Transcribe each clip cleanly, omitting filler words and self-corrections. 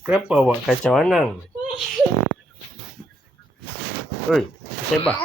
Kenapa awak kacau Anang? Oi, Saibah.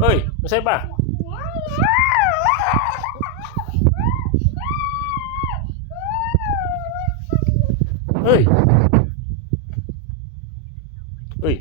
Oi, Saibah. Oi. Oi.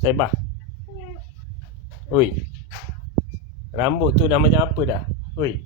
Saibah. Oi. Rambut tu dah macam apa dah? Oi.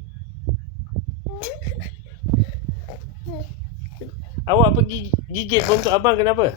Awak pergi gigit bontot abang kenapa?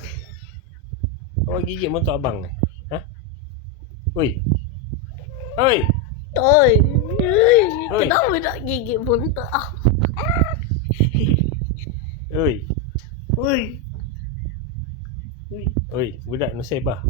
Awak gigit bontot abang ni? Ha? Oi. Oi. Oi. Oi. Kenapa nak gigit bontot? Oi. Oi. Oi, budak Nusaibah.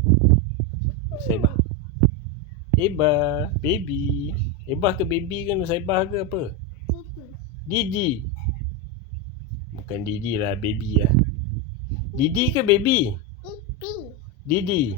Nusaibah. Ebah, baby. Ebah ke baby ke Nusaibah ke apa? Didi. Bukan Didi lah, baby lah. Didi ke baby? Didi.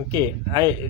Okay,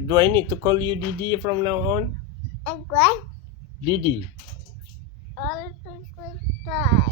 do I need to call you Didi from now on? Didi.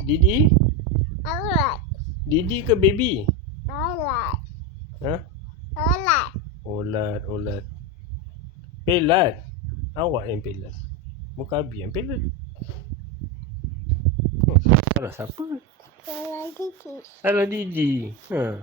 Didi? Didi ke baby? Ha? Olat. Pelat. Awak yang pelat. Bukan Abi yang pelat. Salah siapa? Salah Didi. Ha.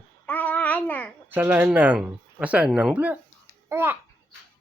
Salah Anang. Asal Anang pula?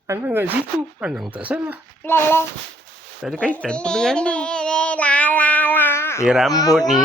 Anang kat situ. Anang tak salah. Tak ada kaitan pun dengan Anang. Rambut ni.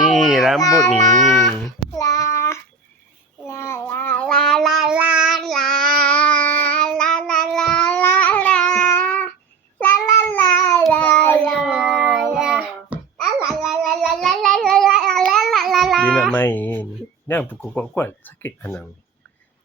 Dia nak main. Jangan pukul kuat-kuat. Sakit Anang.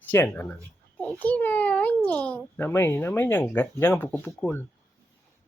Kesian Anang. Nak main jangan pukul-pukul.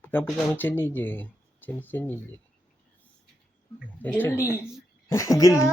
Pegang-pegang macam ni je. Macam ni je. Geli. Geli.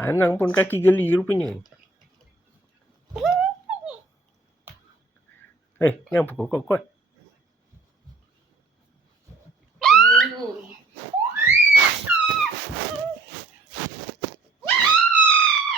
Anang pun kaki geli rupanya. Jangan pukul kuat-kuat.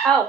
Au.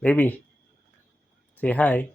Baby, say hi.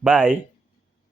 Bye.